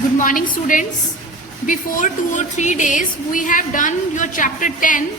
Good morning, students. Before 2 or 3 days, we have done your chapter 10.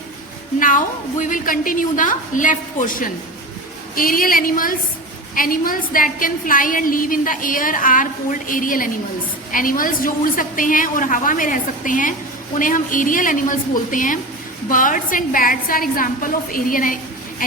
Now, we will continue the left portion. Aerial animals. Animals that can fly and live in the air are called aerial animals. Animals जो उड़ सकते हैं और हवा में रह सकते हैं, उन्हें हम aerial animals बोलते हैं. Birds and bats are example of aerial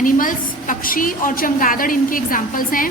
animals. पक्षी और चमगादड़ इनके examples हैं.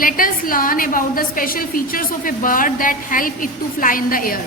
Let us learn about the special features of a bird that help it to fly in the air.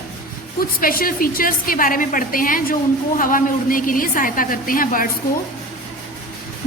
कुछ स्पेशल फीचर्स के बारे में पढ़ते हैं जो उनको हवा में उड़ने के लिए सहायता करते हैं बर्ड्स को.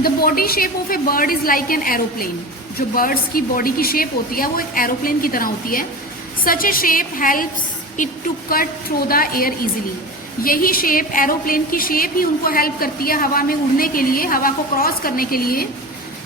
The body shape of a bird is like an aeroplane. जो बर्ड्स की बॉडी की शेप होती है वो एक एरोप्लेन की तरह होती है. Such a shape helps it to cut through the air easily. यही शेप, एरोप्लेन की शेप ही उनको हेल्प करती है हवा में उड़ने के लिए, हवा को क्रॉस करने के लिए.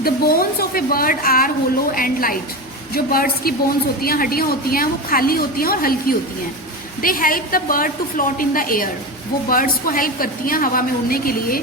The bones of a bird are hollow and light. जो बर्ड्स की बोन्स होती हैं, हड्डियां होती हैं, वो खाली होती हैं और हल्की होती हैं. They help the bird to float in the air. वो बर्ड्स को हेल्प करती हैं हवा में उड़ने के लिए.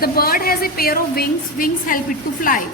The bird has a pair of wings. Wings help it to fly.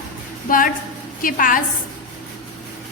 Bird के पास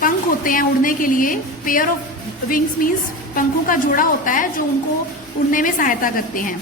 पंख होते हैं उड़ने के लिए. पेयर ऑफ विंग्स मीन्स पंखों का जोड़ा होता है जो उनको उड़ने में सहायता करते हैं.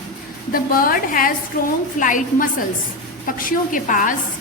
The bird has strong flight muscles. पक्षियों के पास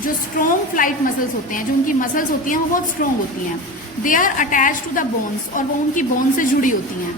जो स्ट्रॉन्ग फ्लाइट मसल्स होते हैं, जो उनकी मसल्स होती हैं वो बहुत स्ट्रॉन्ग होती हैं. They are attach to the bones. और वो उनकी बोन से जुड़ी होती हैं.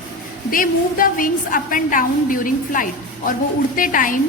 They move the wings up and down during flight. और वो उड़ते टाइम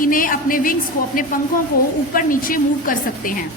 इन्हें अपने विंग्स को, अपने पंखों को ऊपर नीचे मूव कर सकते हैं.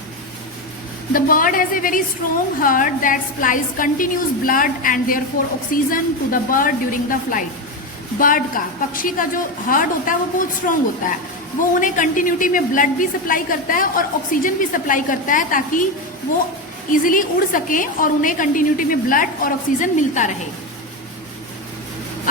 The bird has a very strong heart that supplies continuous blood and therefore oxygen to the bird during the flight. Bird का, पक्षी का जो हार्ट होता है वो बहुत स्ट्रॉन्ग होता है. वो उन्हें कंटिन्यूटी में ब्लड भी सप्लाई करता है और ऑक्सीजन भी सप्लाई करता है ताकि वो इजीली उड़ सके और उन्हें कंटिन्यूटी में ब्लड और ऑक्सीजन मिलता रहे.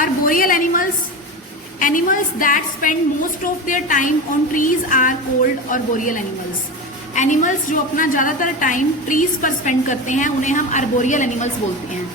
Arboreal animals. Animals that spend most of their time on trees are called arboreal animals. Animals जो अपना ज्यादातर टाइम ट्रीज पर स्पेंड करते हैं उन्हें हम आर्बोरियल एनिमल्स बोलते हैं.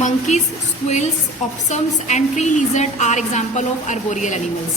Monkeys, squirrels, opossums and tree lizard are example of arboreal animals.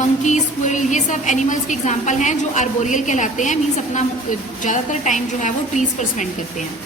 Monkey, squirrel ये सब एनिमल्स के एग्जाम्पल हैं जो आर्बोरियल कहलाते हैं. मीन्स अपना ज़्यादातर टाइम जो है वो ट्रीज पर स्पेंड करते हैं.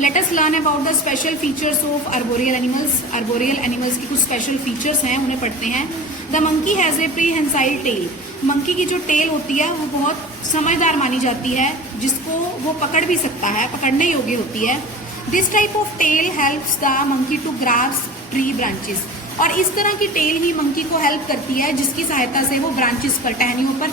Let us learn about the special features of arboreal animals. Arboreal animals की कुछ स्पेशल फीचर्स हैं, उन्हें पढ़ते हैं. The monkey has a prehensile tail. Monkey की जो टेल होती है वो बहुत समझदार मानी जाती है, जिसको वो पकड़ भी सकता है, पकड़ने योग्य होती है. This type of tail helps the monkey to grasp tree branches. और इस तरह की टेल ही मंकी को हेल्प करती है जिसकी सहायता से वो ब्रांचेस पर, टहनियों पर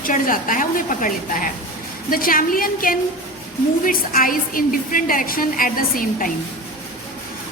चढ़ जाता है, उन्हें पकड़ लेता है. The chameleon can move its eyes in different direction at the same time.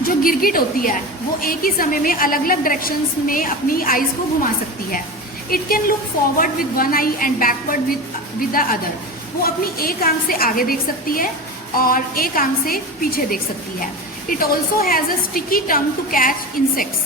जो गिरगिट होती है वो एक ही समय में अलग अलग डायरेक्शंस में अपनी आइज को घुमा सकती है. It can look forward with one I and backward with the other. वो अपनी एक आंख से आगे देख सकती है और एक आंख से पीछे देख सकती है. It also has a sticky tongue to catch insects.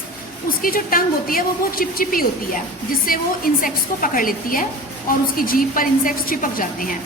उसकी जो टंग होती है वो बहुत चिपचिपी होती है, जिससे वो इंसेक्ट्स को पकड़ लेती है और उसकी जीभ पर इंसेक्ट्स चिपक जाते हैं.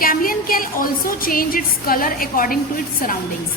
Chameleon can also change its colour according to its surroundings.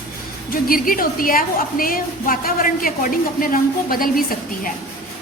जो गिरगिट होती है वो अपने वातावरण के अकॉर्डिंग अपने रंग को बदल भी सकती है.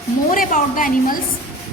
More about the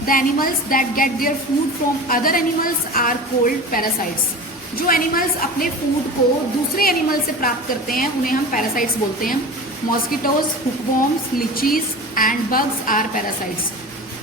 animals that get their food from other animals are called parasites. जो एनिमल्स अपने फूड को दूसरे एनिमल से प्राप्त करते हैं उन्हें हम पैरासाइट्स बोलते हैं. Mosquitoes, hookworms, leeches and bugs are parasites.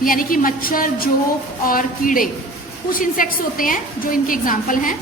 यानी कि मच्छर, जोक और कीड़े कुछ इंसेक्ट्स होते हैं जो इनके एग्जाम्पल हैं.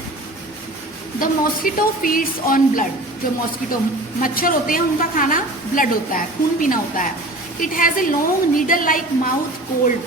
The mosquito feeds on blood. जो मॉस्किटो, मच्छर होते हैं, उनका खाना ब्लड होता है, खून पीना होता है. It has a long needle like mouth called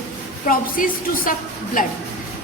proboscis to suck blood.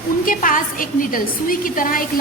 उनके पास एक निडल, सुई की तरह एक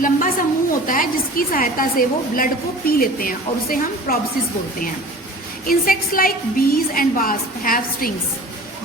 लंबा सा मुंह होता है जिसकी सहायता से वो ब्लड को पी लेते हैं और उसे हम प्रोबसिस बोलते हैं. इंसेक्ट्स लाइक बीज एंड वास्प हैव स्टिंग्स.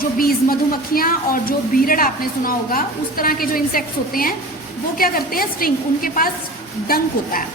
जो बीज, मधुमक्खियां और जो बीरड़ आपने सुना होगा, उस तरह के जो इंसेक्ट्स होते हैं वो क्या करते हैं, स्टिंग, उनके पास डंक होता है.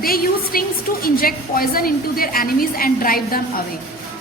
They use stings to inject poison into their enemies and drive them away.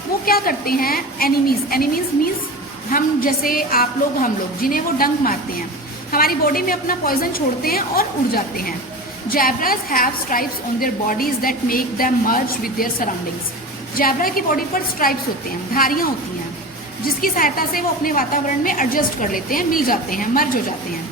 वो क्या करते हैं, एनिमीज मीन्स हम, जैसे आप लोग, हम लोग, जिन्हें वो डंक मारते हैं, हमारी बॉडी में अपना पॉइजन छोड़ते हैं और उड़ जाते हैं. Zebras have stripes on their bodies that make them merge with their surroundings. Zebra की बॉडी पर स्ट्राइप्स होते हैं, धारियां होती हैं, जिसकी सहायता से वो अपने वातावरण में एडजस्ट कर लेते हैं, मिल जाते हैं, मर्ज हो जाते हैं.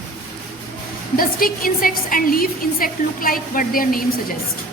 The stick insects and leaf insect look like what their name suggest.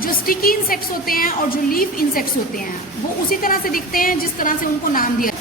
जो स्टिकी इंसेक्ट्स होते हैं और जो लीफ इंसेक्ट्स होते हैं वो उसी तरह से दिखते हैं जिस तरह से उनको नाम दिया।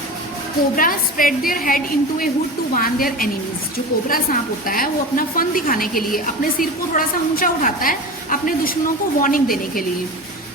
Cobra spread their head into a hood to warn their enemies. जो कोबरा सांप होता है वो अपना फन दिखाने के लिए अपने सिर को थोड़ा सा ऊंचा उठाता है अपने दुश्मनों को वार्निंग देने के लिए।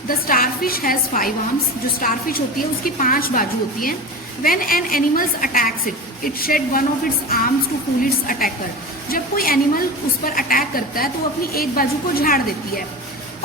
The starfish has 5 arms. जो स्टारफिश होती है उसकी 5 बाजू होती हैं। When an animal attacks it, it shed one of its arms to fool its attacker. जब कोई एनिमल उस पर अटैक करता है तो वो अपनी एक बाजू को झाड़ देती है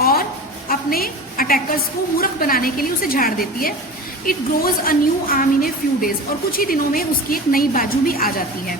और अपने अटैकर्स को मूर्ख बनाने के लिए उसे झाड़ देती है। It grows a new arm in a few days. और कुछ ही दिनों में उसकी एक नई बाजू भी आ जाती है।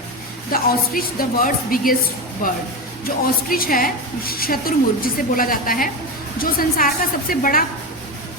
The ostrich, the world's biggest bird. जो ऑस्ट्रिच है, शतुरमुर्ग जिसे बोला जाता है, जो संसार का सबसे बड़ा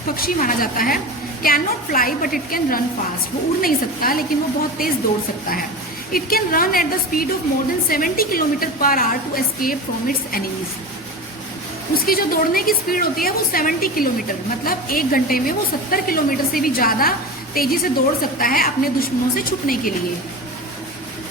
पक्षी माना जाता है, can not fly but it can run fast. वो उड़ नहीं सकता लेकिन वो बहुत तेज दौड़ सकता है। It can run at the speed of more than 70 kilometre per hour to escape from its enemies. उसकी जो दौड़ने की स्पीड होती है वो 70 किलोमीटर, मतलब 1 घंटे में वो 70 किलोमीटर से भी ज्यादा तेजी से दौड़ सकता है अपने दुश्मनों से छुपने के लिए।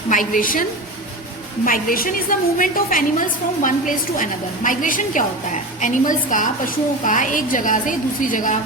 Migration. Migration is the movement of animals from one place to another. Migration क्या होता है? एनिमल्स का, पशुओं का एक जगह से दूसरी जगह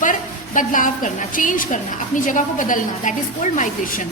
पर बदलाव करना, चेंज करना, अपनी जगह को बदलना, that is called migration.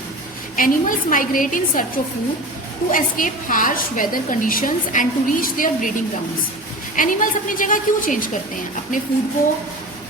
Animals migrate in search of food to escape harsh weather conditions and to reach their breeding grounds. Animals अपनी जगह क्यों चेंज करते हैं? अपने फूड को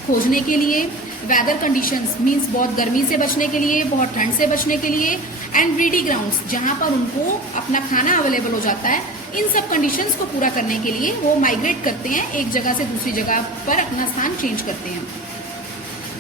खोजने के लिए, वेदर कंडीशंस मीन्स बहुत गर्मी से बचने के लिए, बहुत ठंड से बचने के लिए, एंड ब्रीडिंग ग्राउंड्स जहां पर उनको अपना खाना अवेलेबल हो जाता है। इन सब कंडीशंस को पूरा करने के लिए वो माइग्रेट करते हैं, एक जगह से दूसरी जगह पर अपना स्थान चेंज करते हैं।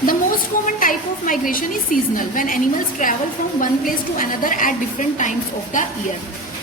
The most common type of migration is seasonal, when animals travel from one place to another at different times of the year.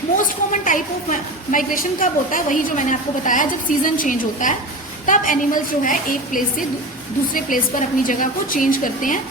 Most common type of migration कब होता है? वही जो मैंने आपको बताया, जब सीजन चेंज होता है तब एनिमल्स जो है एक प्लेस से दूसरे प्लेस पर अपनी जगह को चेंज करते हैं।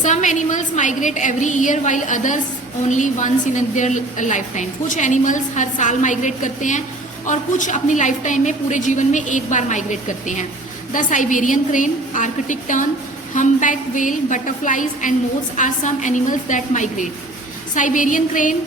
Some animals migrate every year while others only once in their lifetime. कुछ एनिमल्स हर साल माइग्रेट करते हैं और कुछ अपनी लाइफ टाइम में, पूरे जीवन में एक बार माइग्रेट करते हैं। The Siberian crane, Arctic tern, humpback whale, butterflies and moths are some animals that migrate. Siberian crane,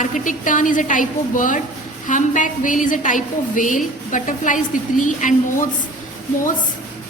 Arctic tern is a type of bird, humpback whale is a type of whale, butterflies तितली and moths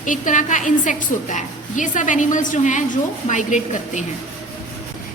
एक तरह का insects होता है। ये सब animals जो हैं जो माइग्रेट करते हैं।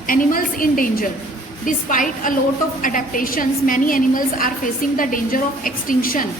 Animals in danger. Despite a lot of adaptations, many animals are facing the danger of extinction.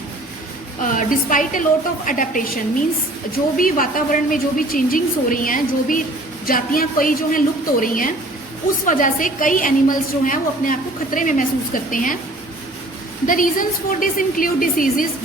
Despite a lot of adaptation means जो भी वातावरण में जो भी चेंजिंग्स हो रही हैं, जो भी जातियां कई जो हैं लुप्त हो रही हैं, उस वजह से कई एनिमल्स जो हैं वो अपने आप को खतरे में महसूस करते हैं। The reasons for this include diseases,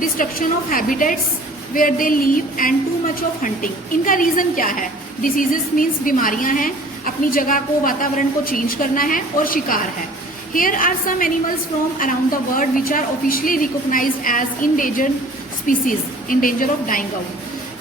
destruction of habitats where they live and too much of hunting. इनका रीजन क्या है? डिसीजेस मीन्स बीमारियां हैं, अपनी जगह को, वातावरण को चेंज करना है, और शिकार है। Here are some animals from around the world which are officially recognized as endangered species, in danger of dying out.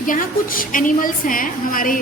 यहाँ कुछ एनिमल्स हैं हमारे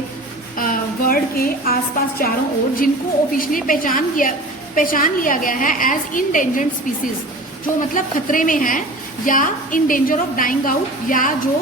वर्ल्ड के आसपास चारों ओर जिनको ऑफिशियली पहचान लिया गया है एज इंडेंजर्ड स्पीसीज, जो मतलब खतरे में है या in danger of dying out, या जो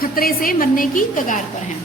खतरे से मरने की कगार पर हैं।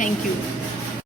Thank you.